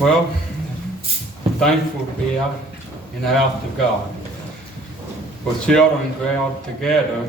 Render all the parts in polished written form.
Well, I'm thankful to be out in the house of God. For children dwell together.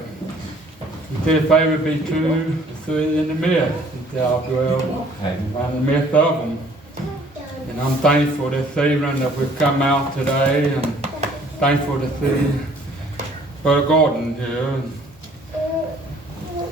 He said if they would be 2 to 3 in the midst, he said I'll dwell in the midst of them. And I'm thankful this evening that we've come out today, and thankful to see Brother Gordon here.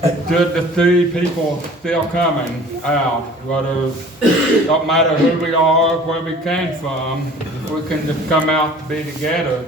It's good to see people still coming out, whether it don't matter who we are, where we came from. If we can just come out to be together,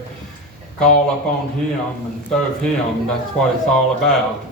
call upon Him and serve Him, that's what it's all about.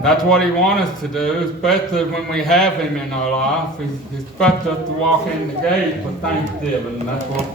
That's what He wants us to do, especially when we have Him in our life. He expects us to walk in the gate with thanksgiving. That's what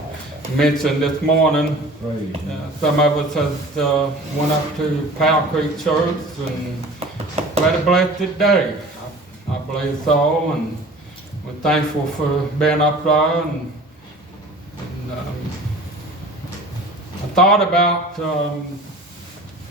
He mentioned this morning. Some of us have went up to Powell Creek Church and had a blessed day. I believe so, and we're thankful for being up there. And I thought about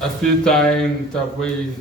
a few things that we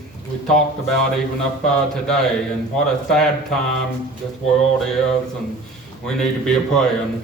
talked about even up today, and what a sad time this world is, and we need to be praying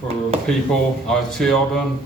for people, our children,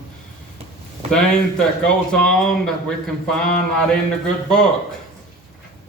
things that goes on that we can find right in the good book.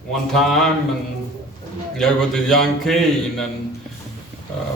One time, and there was a young king, and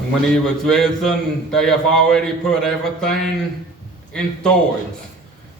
when he was risen, they have already put everything in storage.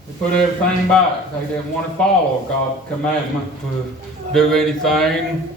They put everything back. They didn't want to follow God's commandment to do anything.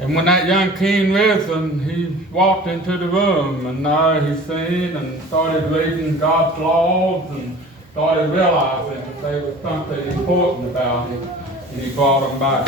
And when that young king risen, he walked into the room, and now he seen and started reading God's laws and started realizing that there was something important about it, and he brought them back.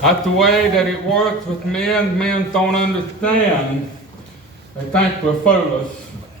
That's the way that it works with men. Men don't understand. They think we're foolish.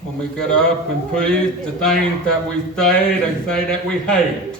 When we get up and preach the things that we say, they say that we hate.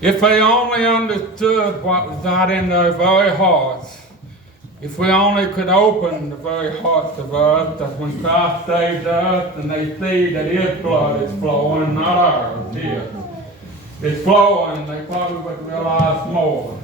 If they only understood what was out in their very hearts, if we only could open the very hearts of us, that when Christ saved us and they see that His blood is flowing, not ours, His, it's flowing, they probably would realize more.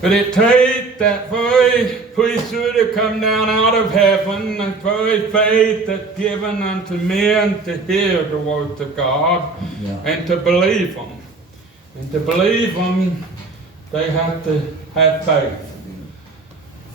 But it takes that very priesthood to come down out of heaven, that very faith that's given unto men to hear the words of God and to believe them. And to believe them, they have to have faith.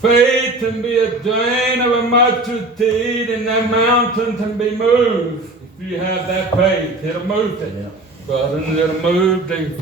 Faith can be a grain of a mustard seed, and that mountain can be moved. If you have that faith, it'll move it. But it'll move the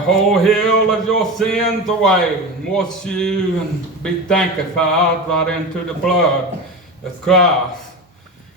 whole hill of your sins away and wash you and be sanctified right into the blood of Christ.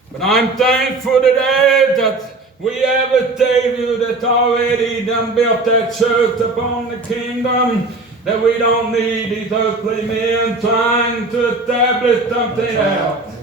But I'm thankful today that we have a Savior that's already done built that church upon the kingdom, that we don't need these earthly men trying to establish something else.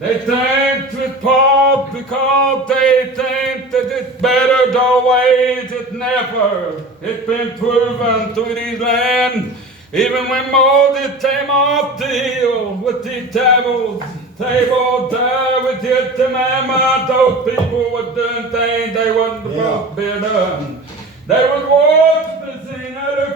They think with Paul because they think that it's better their ways. It's never. It's been proven through these lands. Even when Moses came off the hill with these tables there with his commandment, those people were doing things they wasn't supposed to be done. They would worship other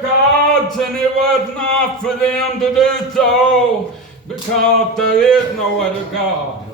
gods, and it was not for them to do so, because there is no other God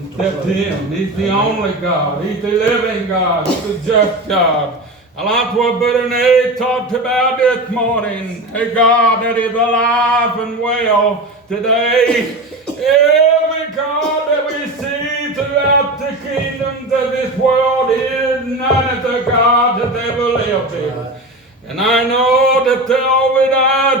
except Him. He's the only God. He's the living God. He's the just God. And that's what Brother Nate talked about this morning. A God that is alive and well today. Every God that we see throughout the kingdoms of this world is none of the gods that ever lived here. And I know that they're over there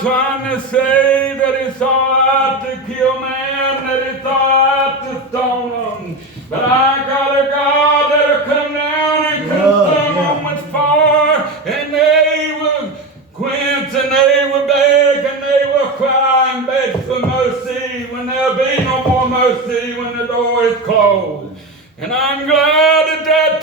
trying to say that it's all right to kill man, that it's all right to stone them. But I got a God that'll come down and consume them with fire, and they will quench, and they will beg, and they will cry and beg for mercy when there'll be no more mercy when the door is closed. And I'm glad that that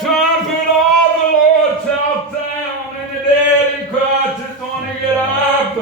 trumpet of the Lord shall sound, and the dead in Christ is going to get up.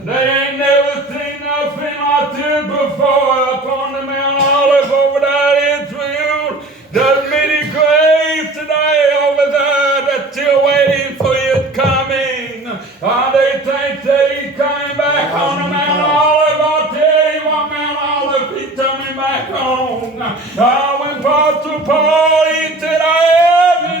They ain't never seen nothing like this before upon the Mount Olive over there in Israel. There's many graves today over there that's still waiting for His coming. They think that he's coming back on the Mount Olive. I'll tell you what, Mount Olive, he's coming back on. When Apostle Paul, he said, I have you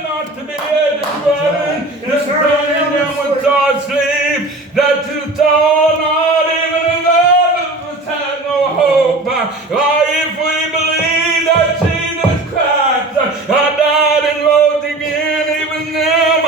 not to be educated, just burning them with God's sleep, that you saw not even as others had no hope. If we believe that Jesus Christ died and rose again, even them,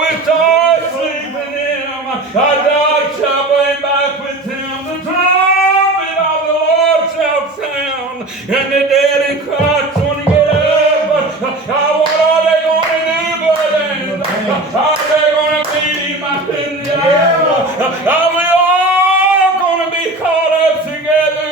which are asleep in him, God shall bring back with him. The trumpet of the Lord shall sound, and the dead in Christ want to get up. What are they going to do, brothers? Are they going to beat him up in the air? Are we all going to be caught up together?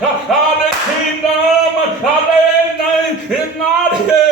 The kingdom is not here.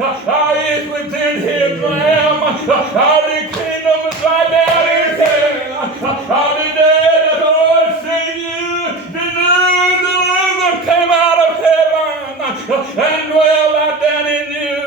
It's within his realm. The kingdom is right down in here. The day the Lord see you, the deliverer came out of heaven and dwell right down in you.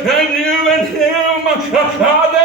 And you and him, that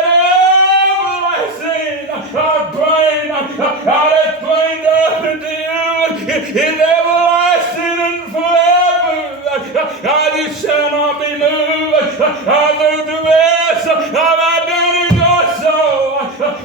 everlasting brain, that's trained up into you, is everlasting and forever. You shall not be moved. The rest of our down in your soul,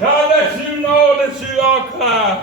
that you know that you are Christ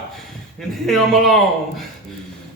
in him alone.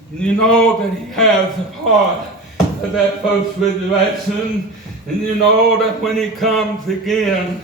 You know that he has a part of that post-resurrection, and you know that when he comes again,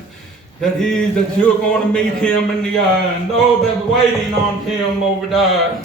that you're going to meet him in the air, and those that are waiting on him over there.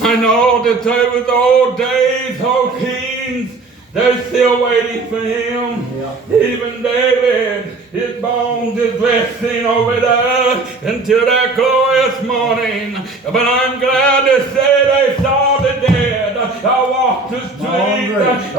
I know that there was old days, old kings, they're still waiting for him. Yeah. Even David, his bones is resting over there until that glorious morning. But I'm glad to say they saw the dead. I walked the street. They realized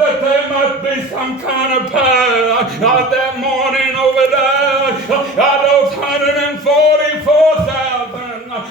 that there must be some kind of power that morning over there. Those 144,000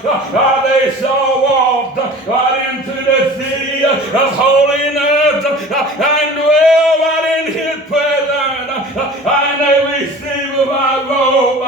they saw walked right into the city of holiness and dwell right in his presence, and they receive a white robe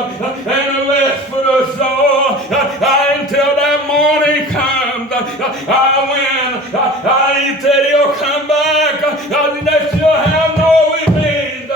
and a rest for the soul until that morning comes. When he said he'll come back, that you'll have no revenge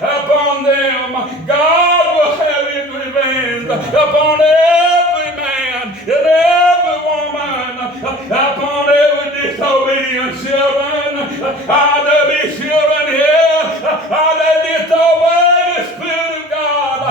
upon them. God will have his revenge upon every man and every woman, upon every disobedient children. There be children here that disobey the Spirit of God.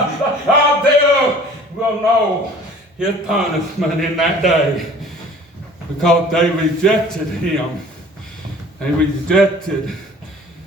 They will know his punishment in that day, because they rejected him. They rejected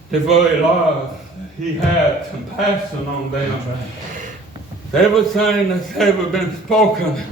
the very love he had, compassion on them. Everything that's ever been spoken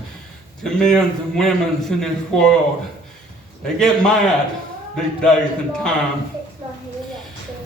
to men and women in this world, they get mad these days and times.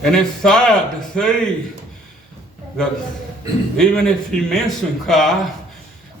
And it's sad to see that even if you mention Christ,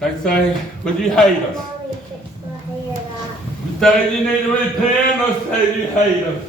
they say, "But you hate us." You say you need to repent, or say you hate us.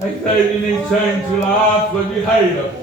They say you need to change your life, but you hate us.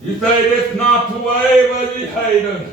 You say it's not the way, but you hate us.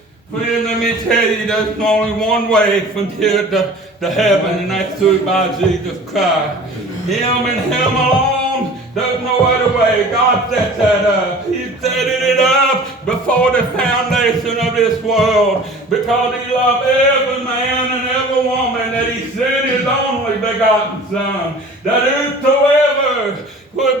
Friend, let me tell you, there's only one way from here to heaven, and that's through by Jesus Christ. Him and him alone, there's no other way. God set that up. He set it up before the foundation of this world, because he loved every man and every woman, that he sent his only begotten Son, that whosoever would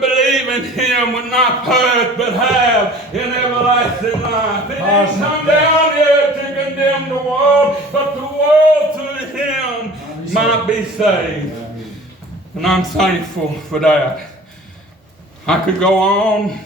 believe in him would not perish but have an everlasting life. He didn't come down here to condemn the world, but the world through him might be saved. And I'm thankful for that. I could go on.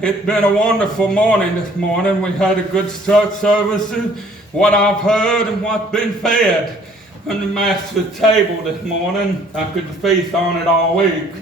It's been a wonderful morning this morning. We had a good church services. What I've heard and what's been fed from the Master's table this morning, I could feast on it all week.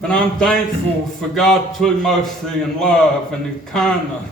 But I'm thankful for God's true mercy and love and the kindness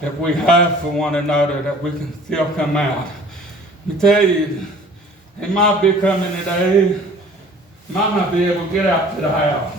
that we have for one another, that we can still come out. Let me tell you, it might be coming today, might not be able to get out to the house.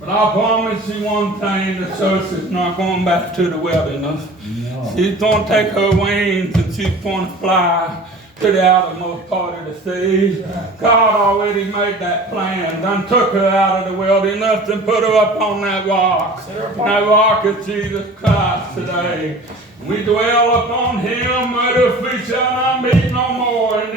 But I promise you one thing, the church is not going back to the wilderness. No. She's going to take her wings and she's going to fly to the outermost part of the sea. God already made that plan. Done took her out of the wilderness and put her up on that rock. And that rock is Jesus Christ today. We dwell upon him where the feet shall not meet no more in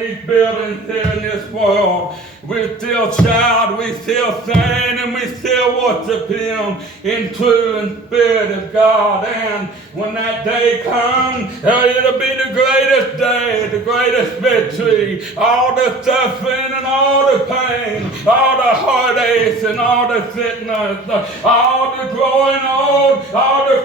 these buildings here in this world. We still shout, we still sing, and we still worship him in truth and spirit of God. And when that day comes, it'll be the greatest day, the greatest victory. All the suffering and all the pain, all the heartaches and all the sickness, all the growing old, all the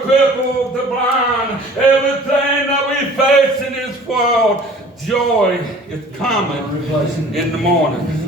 crippled, the blind, everything that we face in this world, joy is coming in the morning.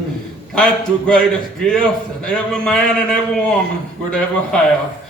That's the greatest gift that every man and every woman would ever have.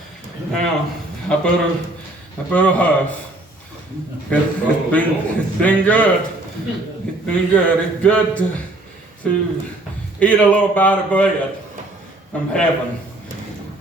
Now, I better hush. It's been good. It's been good. It's good to eat a little bite of bread from heaven.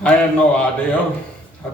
I had no idea. I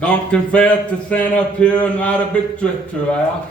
don't confess to stand up here and write a big scripture out.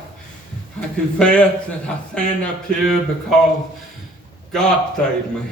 I confess that I stand up here because God saved me.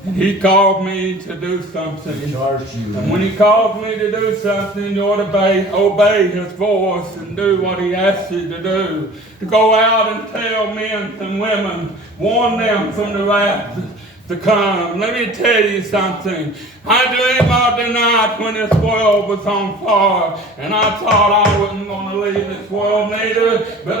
And he called me to do something. And when he calls me to do something, you ought to obey his voice and do what he asks you to do. To go out and tell men and women, warn them from the wrath to come. Let me tell you something. I dreamed of the night when this world was on fire, and I thought I wasn't going to leave this world neither. But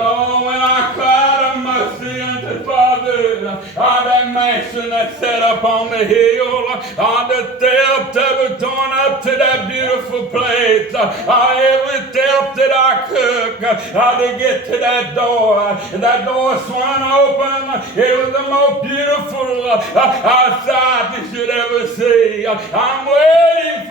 oh, when I cried of mercy unto Father, that mansion that set up on the hill, the steps that was torn up to that beautiful place, every step that I took to get to that door, and that door swung open. It was the most beautiful outside you should ever see. I'm waiting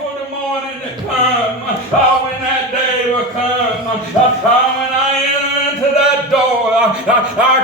for the morning to come. When that day will come. When I enter into that door,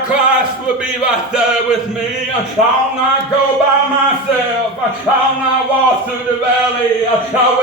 Christ will be right there with me. I'll not go by myself. I'll not walk through the valley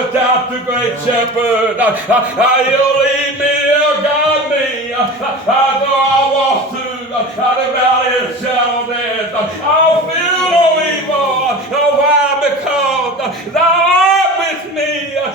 without the great shepherd. He'll lead me, he'll guide me. Though I walk through the valley of shadow death, I'll feel no evil. Why? Because thou art with me.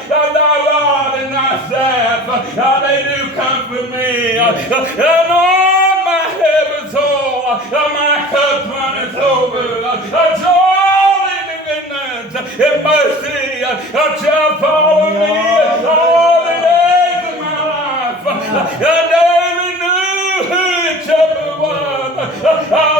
Thy rod and thy staff, they do comfort me. And on my head is whole, my cup runneth over. Joy and goodness and mercy shall follow me all the days of my life. And David knew who his shepherd was.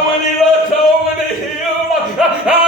When he looked over the hill,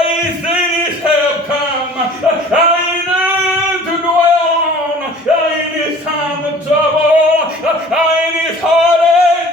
he seen his help come. He knew to dwell on in his time of trouble, in his heartache,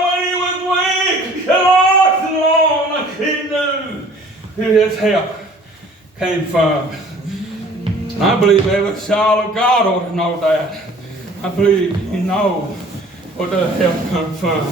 when he was weak and lost and alone. He knew who his help came from. I believe every child of God ought to know that. I believe he knows where the help comes from.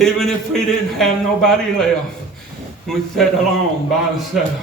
Even if we didn't have nobody left, we sat alone by ourselves,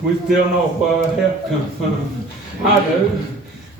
we still know where help comes from. I do.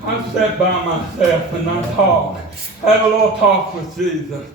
I sat by myself and I talk. Have a little talk with Jesus.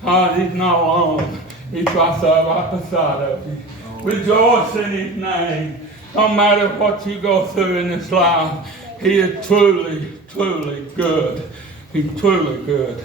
He's not alone. He's right there, right beside of you. Rejoice in his name. No matter what you go through in this life, he is truly, truly good. He's truly good.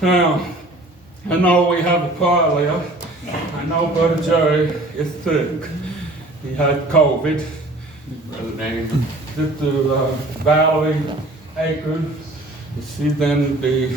Now, I know we have a prayer list. I know Brother Jerry is sick. He had COVID. Brother Daniel. Sister Valerie Akers, she's in the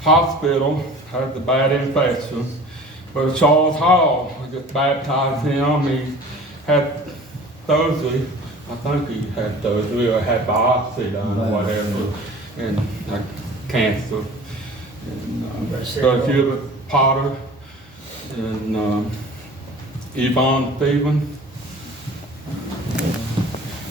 hospital, has a bad infection. Brother Charles Hall, we just baptized him. He had Thursday, I think he had Thursday, or had biopsy done or whatever, and cancer. And Brother Gilbert Potter, and Yvonne Stevens.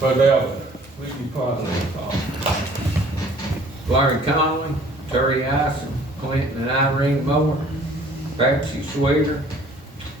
But we can probably Larry Conley, Terry Ison, Clinton and Irene Moore, Patsy Sweeter,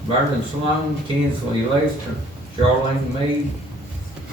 Vernon Sloan, Kinsley Lester, Charlene Meade,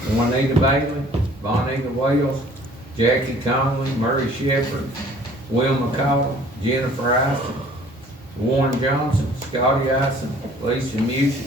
Juanita Bailey, Bonita Wells, Jackie Conley, Murray Shepherd, Will McCall, Jennifer Ison, Warren Johnson, Scotty Ison, Lisa Music,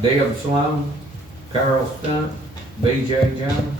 Deb Sloan, Carol Stunt, B.J. Jones,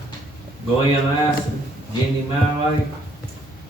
Glenn Ison, Jenny Miley,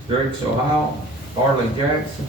Drexel Hall, Harley Jackson,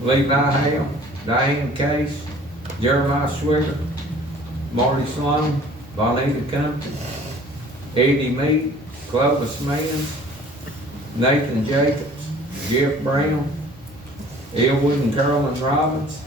Levi Hale, Diane Case, Jeremiah Swigger, Marty Sloan, Bonita Compton, Eddie Mead, Clovis Mans, Nathan Jacobs, Jeff Brown, Elwood and Carolyn Robbins,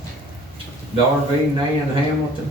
Darby Nan Hamilton,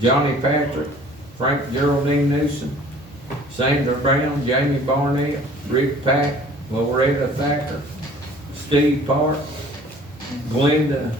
Johnny Patrick, Frank Geraldine Newsom, Sandra Brown, Jamie Barnett, Rick Pack, Loretta Thacker, Steve Park, Glenda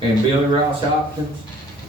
and Billy Ross Hopkins,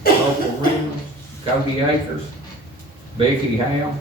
Opal Reynolds, Cody Akers, Becky Howe,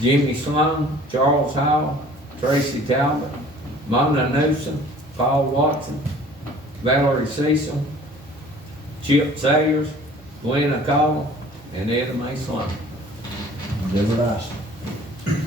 Jimmy Sloan, Charles Howell, Tracy Talbot, Mona Newsom, Paul Watson, Valerie Cecil, Chip Sayers, Glenna Call, and Etta Mae Sloan. Denver Rice.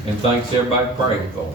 And thanks everybody praying for.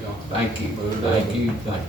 Yeah. Thank you, thank you, thank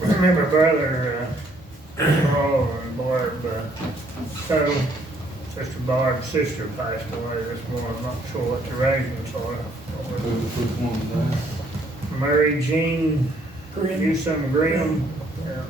you. Remember brother, Carl and Barb, so, Sister Barb's sister passed away this morning, I'm not sure what the arrangements are. Which one's that? Mary Jean Newsom Graham, yeah,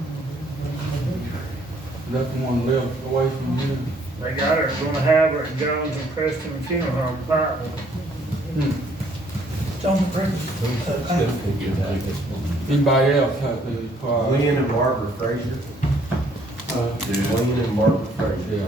That the one lives away from you? they got her, gonna have her at Jones and Preston Funeral Home, Pikeville. Anybody else have any part? Glenn and Barbara Frazier. Glenn and Barbara Frazier. Yeah.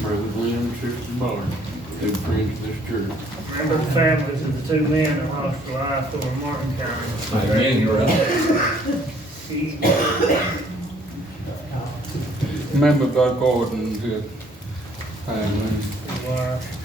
Brother Glenn and Sister Barb, they were friends of this church. Remember the families of the two men that lost their life over in Martin County. Amen, brother. Remember Bud Gordon and his family. Wife.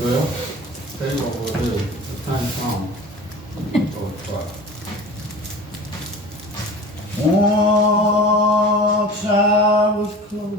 Well, tell you what we'll do, the same song. Once I was close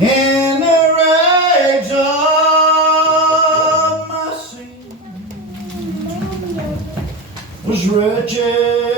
in the rags of my sin, was wretched